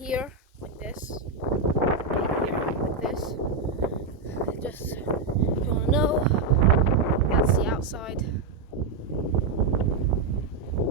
here like this. Right here like this. Just if you want to know, that's the outside.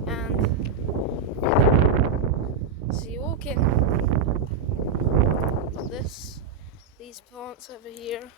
And so you walk in. These plants over here.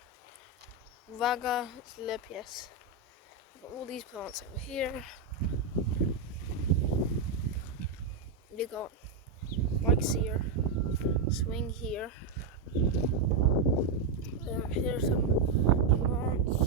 Vaga lepias. All these plants over here. You got bikes here, swing here. Here's some plants,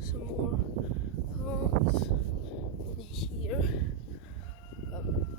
some more plants in here.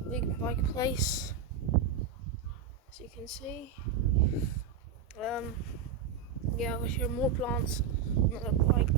Big bike place, as you can see. Yeah, over here more plants, another bike,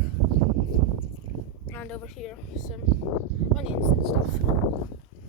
and over here some onions and stuff.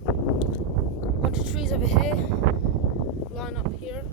A bunch of trees over here, line up here.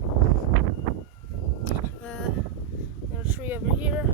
Another tree over here,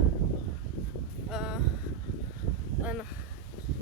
and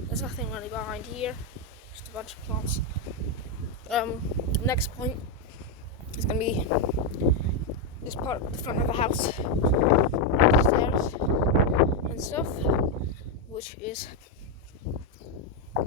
there's nothing really behind here, just a bunch of plants. Next point is going to be this part of the front of the house, stairs and stuff, which is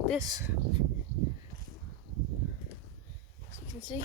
this. As you can see,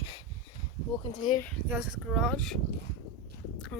walk into here, there's the garage, and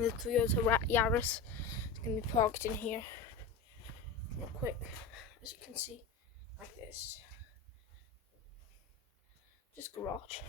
the Toyota Yaris is going to be parked in here real quick, as you can see, like this. Just garage.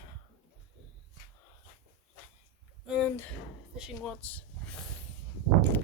And fishing rods,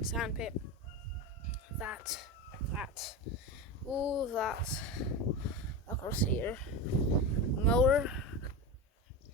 sand pit, all that across here, mower,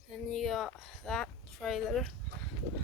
then you got that trailer,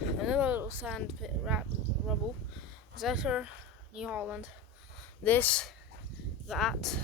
another little sand pit rubble, Zetter, New Holland, this, that,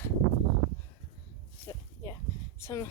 yeah, some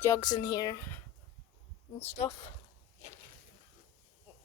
jugs in here and stuff.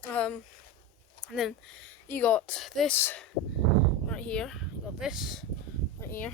And then you got this right here, you got this right here,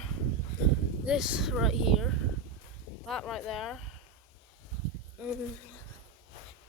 this right here, that right there,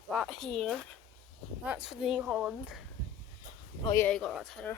that here, that's for the New Holland. Oh yeah, you got that header.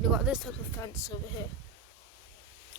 You got this type of fence over here.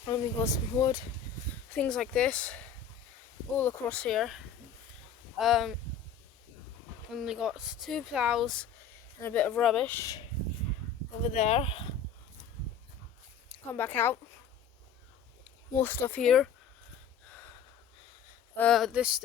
And we got some wood, things like this, all across here. And we got 2 ploughs and a bit of rubbish over there. Come back out. More stuff here. This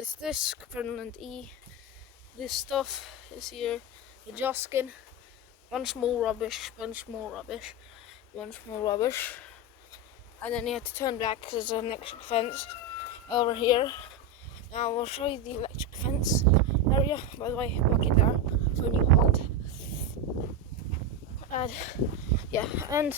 Finland E. This stuff is here. The Joskin. Bunch more rubbish. And then you have to turn back because there's an electric fence over here. Now I'll show you the electric fence area. By the way, bucket there for New Holland. And yeah, and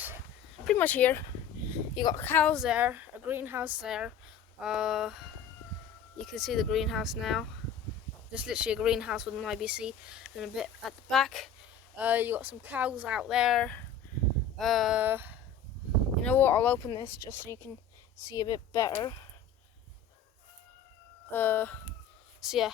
pretty much here you got cows there, a greenhouse there. You can see the greenhouse now. Just literally a greenhouse with an IBC, and a bit at the back. You got some cows out there. You know what? I'll open this just so you can see a bit better. So yeah,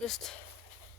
just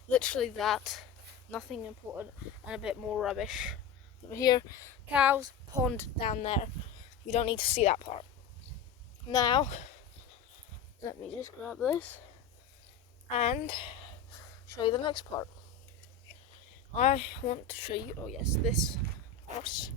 literally that, nothing important, and a bit more rubbish. Over here, cows, pond down there. You don't need to see that part. Now, let me just grab this and show you the next part. I want to show you, oh yes, this horse.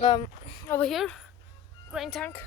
Over here, grain tank.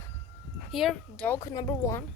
Here, dog number 1,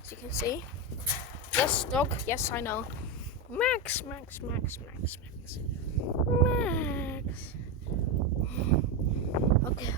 as you can see. Yes, dog, yes, I know. Max. Okay.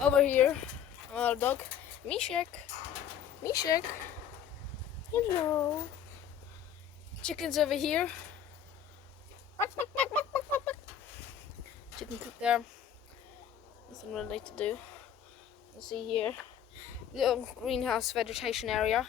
Over here, another dog. Mishek. Hello. Chickens over here. Chicken coop there. Nothing really to do. You see here, little greenhouse vegetation area,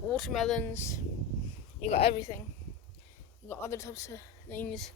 watermelons. You got everything. You got other types of things.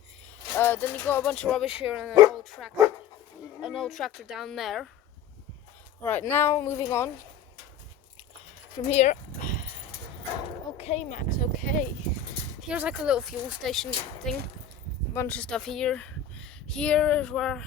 Then you got a bunch of rubbish here and an old tractor down there. Alright, now moving on from here. Okay, Max, okay. Here's like a little fuel station thing. A bunch of stuff here. Here is where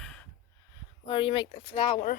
you make the flour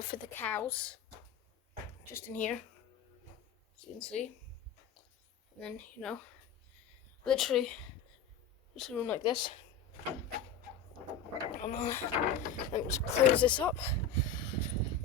for the cows. Just in here, as you can see. And then, you know, literally just a room like this. Let me just close this up.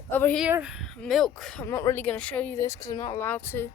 Over here, milk. I'm not really going to show you this because I'm not allowed to.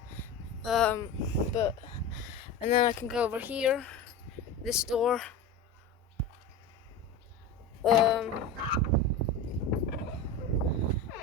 And then I can go over here, this door.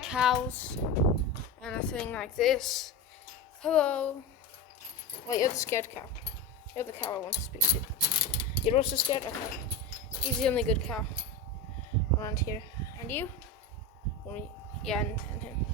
Cows and a thing like this. Hello. Wait, you're the scared cow. You're the cow I want to speak to. You're also scared? Okay. He's the only good cow around here. And you? Yeah, and him.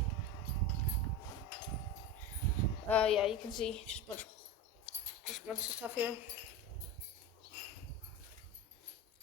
Yeah, you can see just a bunch of stuff here.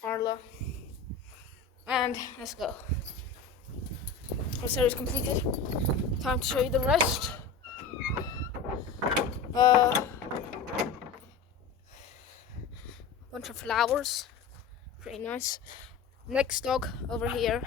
Arla. And let's go. Our series completed. Time to show you the rest. Bunch of flowers. Pretty nice. Next dog over here.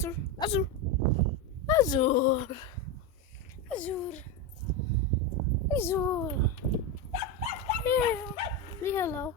Azur. Yeah. Say hello.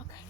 Okay.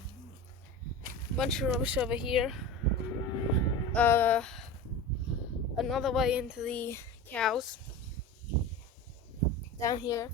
Bunch of rubbish over here. Another way into the cows. Down here.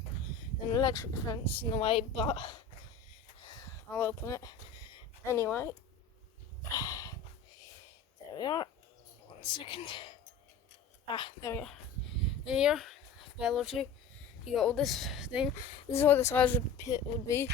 An electric fence in the way, but I'll open it. Anyway. There we are. 1 second. There we are. In here, bell or two. You got all this thing. This is what the size of the pit would be.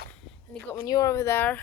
And you got manure over there.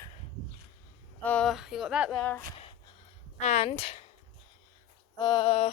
You got that there. And I'll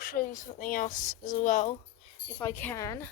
show you something else as well, if I can.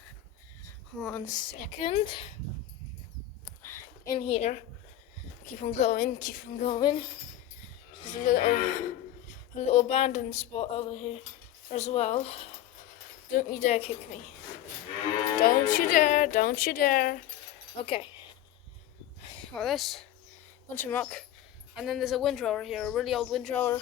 1 second. In here, keep on going. There's a little abandoned spot over here as well. Don't you dare kick me. Don't you dare. Okay. Got this. Bunch of muck. And then there's a windrower here, a really old windrower,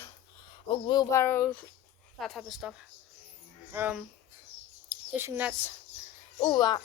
old wheelbarrows, that type of stuff. Fishing nets, all that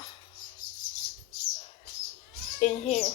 in here.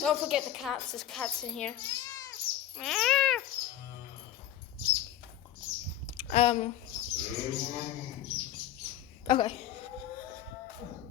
Don't forget the cats, there's cats in here. Okay.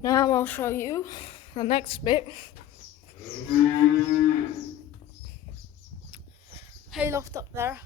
Now I'll show you the next bit. Hay loft up there.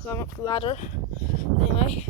Climb up the ladder. Anyway,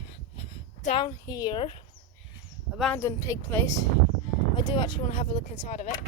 down here, abandoned pig place. I do actually want to have a look inside of it.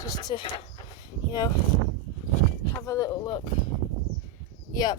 Just to, you know, have a little look. Yep.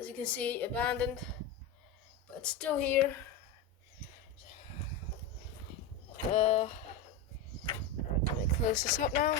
As you can see, abandoned, but it's still here. Let me close this up now.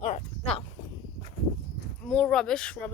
Alright, now, more rubbish. One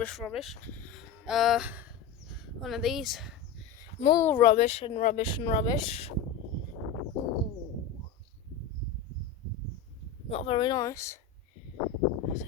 of these. More rubbish and rubbish. Ooh. Not very nice.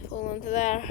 Fall into there.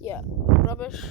Yeah, rubbish.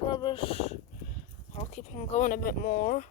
Rubbish. I'll keep on going a bit more.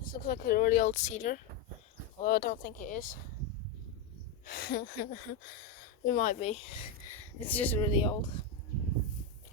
This looks like a really old cedar. Although I don't think it is. It might be. It's just really old.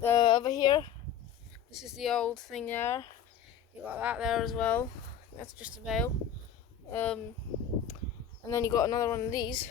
Over here, this is the old thing there. You got that there as well. That's just a bale. And then you got another one of these.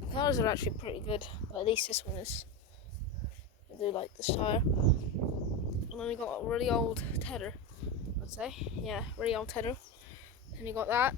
The colours are actually pretty good, but at least this one is. I do like this tire. And then you got a really old tedder, I'd say. Yeah, really old tedder. And you got that.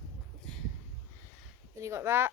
Then you got that.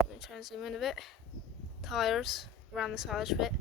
Let me try and zoom in a bit. Tires around the silage pit.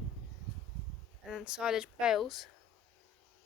and then silage bales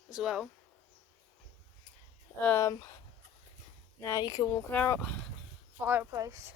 as well. Now you can walk out, fireplace,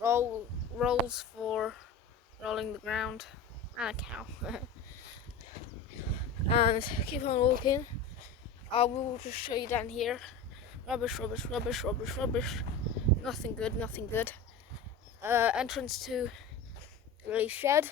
rolls for rolling the ground, and a cow. And keep on walking. I will just show you down here. Rubbish, rubbish, rubbish, rubbish, rubbish. Nothing good, nothing good. Entrance to a shed.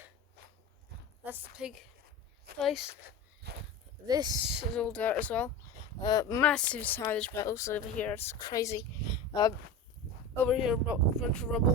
That's the pig place. This is all dirt as well. Massive silage bales over here. It's crazy. Over here, a bunch of rubble.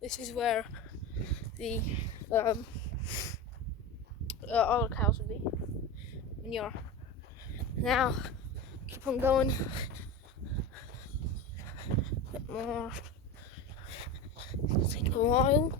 This is where the all the cows would be. Manure. Now, keep on going. A bit more. It'll take a while.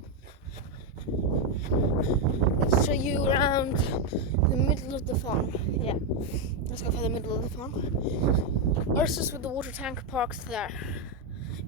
Let's show you around the middle of the farm. Yeah, let's go for the middle of the farm. Ursus with the water tank parked there.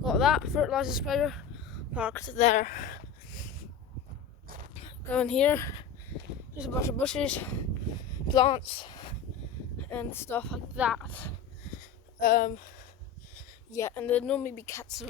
Got that fertilizer sprayer parked there. Go in here. There's a bunch of bushes, plants, and stuff like that. Yeah, and there'd normally be cats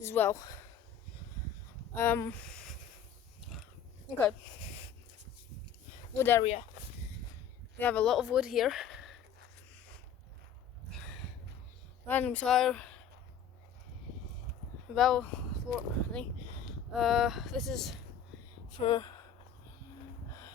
as well. Okay. Wood area. We have a lot of wood here. Random tire. Bell for me. This is for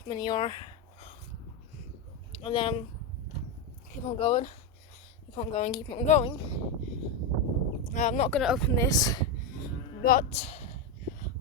manure. And then keep on going. Keep on going, keep on going. I'm not gonna open this, but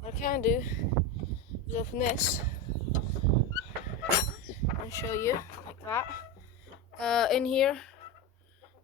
what I can do is open this and show you like that. In here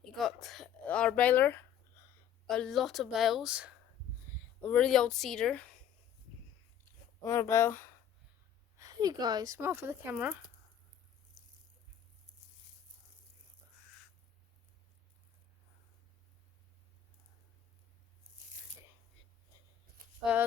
you got our baler, a lot of bales, a really old cedar, another bale. Hey guys, smile for the camera.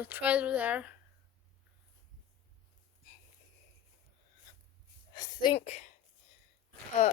Trailer there.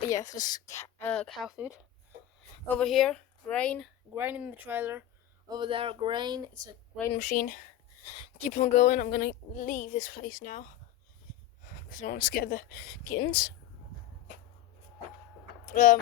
Yes, this is cow food. Over here, grain in the trailer. Over there, grain. It's a grain machine. Keep on going. I'm gonna leave this place now because I don't want to scare the kittens. Yeah.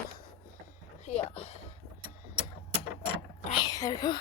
There we go.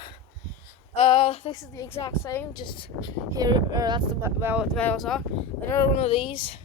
This is the exact same, just here, that's the what the bales are. Another one of these.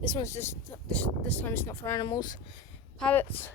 This one's just, this time it's not for animals. Pallets.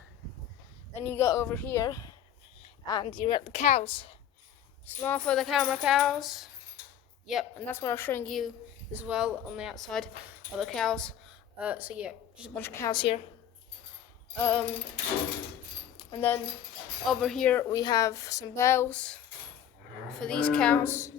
Then you go over here, and you're at the cows. Smile for the camera, cows. Yep, and that's what I was showing you as well on the outside of the cows. So yeah, just a bunch of cows here. And then over here we have some bales for these cows.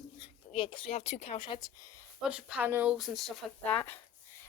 Yeah, because we have 2 cow sheds. A bunch of panels and stuff like that.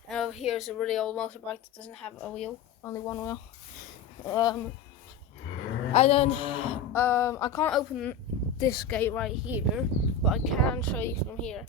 And over here is a really old motorbike that doesn't have a wheel, only one wheel. And then I can't open this gate right here, but I can show you from here.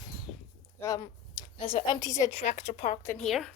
There's an MTZ tractor parked in here.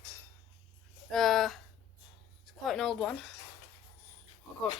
It's quite an old one. Oh god,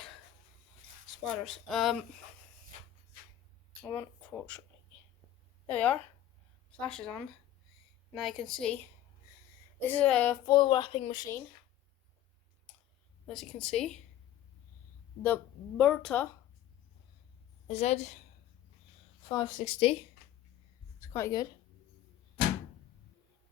spiders. I want torch. There we are. Flash is on. Now you can see. This is a foil wrapping machine. As you can see. The Berta Z560. It's quite good.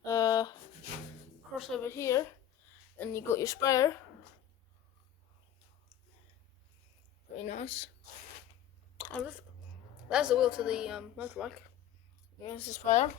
Cross over here, and you got your sprayer. Very nice. And there's the wheel to the motorbike. Here's the sprayer.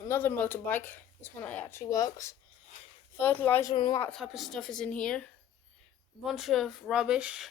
Another motorbike. This one actually works. Fertilizer and all that type of stuff is in here. A bunch of rubbish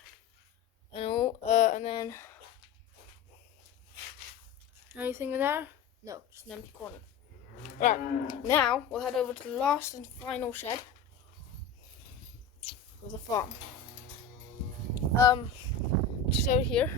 and all. And then anything in there? No, just an empty corner. Right, now we'll head over to the last and final shed of the farm. Just over here.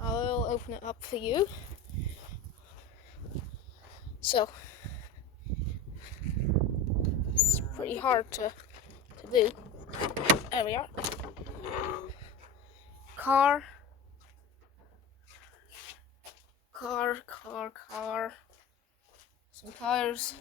I'll open it up for you. So it's pretty hard to do. There we are. Car. Some tires.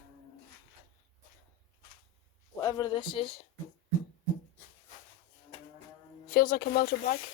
Whatever this is. Feels like a motorbike.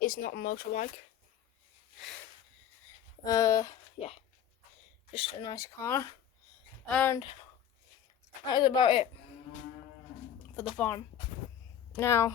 It's not a motorbike. Yeah. Just a nice car. And that is about it for the farm. Now,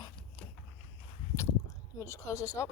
let me just close this up.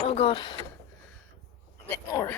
Oh God. A bit more.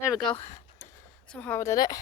There we go. Somehow I did it.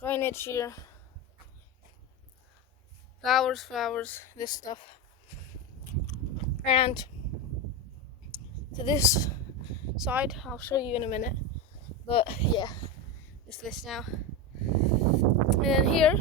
Drainage here. Flowers, this stuff. And to this side, I'll show you in a minute. But yeah, just this now. And then here,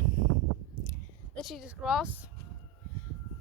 literally just grass,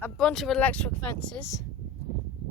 a bunch of electric fences,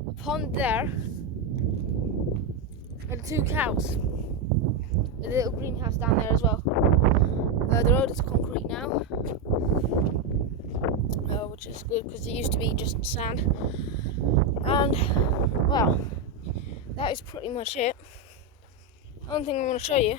a pond there, and 2 cows. A little greenhouse down there as well. The road is concrete now, which is good because it used to be just sand. And well, that is pretty much it. The only thing I want to show you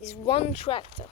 is one tractor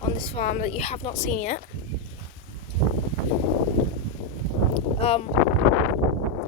on this farm that you have not seen yet.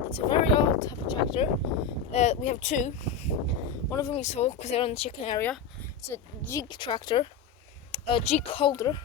It's a very old type of tractor. We have 2. One of them we saw because they're in the chicken area. It's a Jeep tractor, a Jeep holder,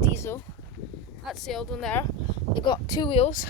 diesel. That's the old one there. They got 2 wheels.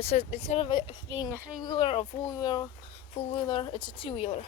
So instead of it being a 3-wheeler or 4-wheeler, it's a 2-wheeler.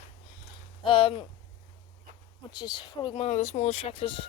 Which is probably one of the smallest tractors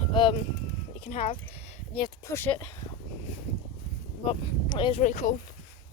you can have. And you have to push it, but it is really cool.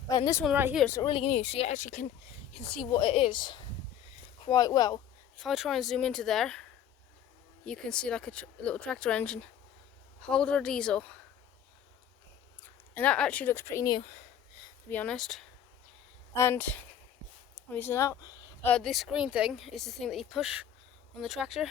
And this one right here is really new, so you actually can see what it is quite well. If I try and zoom into there, you can see like a little tractor engine, holder diesel, and that actually looks pretty new, to be honest. And let me zoom out. This green thing is the thing that you push on the tractor,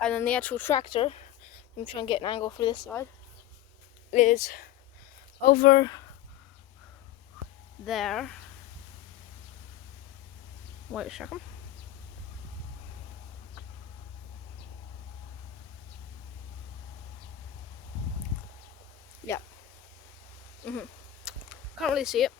and then the actual tractor, let me try and get an angle for this side, is over there. Wait a second. Yeah. Can't really see it,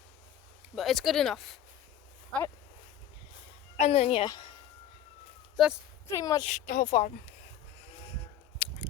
but it's good enough, right? And then yeah, that's pretty much the whole farm.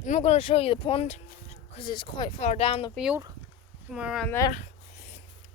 I'm not going to show you the pond because it's quite far down the field, somewhere around there.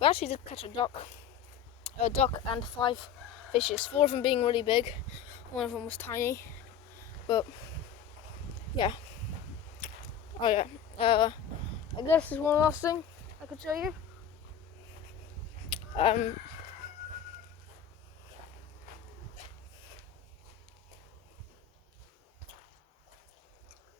We actually did catch a duck and 5 fishes, 4 of them being really big, 1 of them was tiny. But yeah. Oh yeah. I guess there's one last thing I could show you.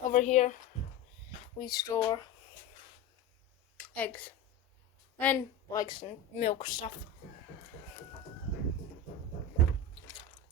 Over here we store eggs and like some milk stuff.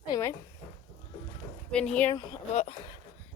Anyway, been here, but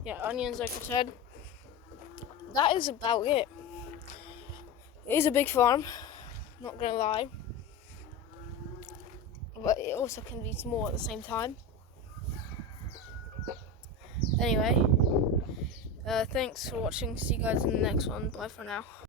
yeah, onions, like I said. That is about it. It is a big farm, not gonna lie, but it also can be small at the same time. Anyway, thanks for watching. See you guys in the next one. Bye for now.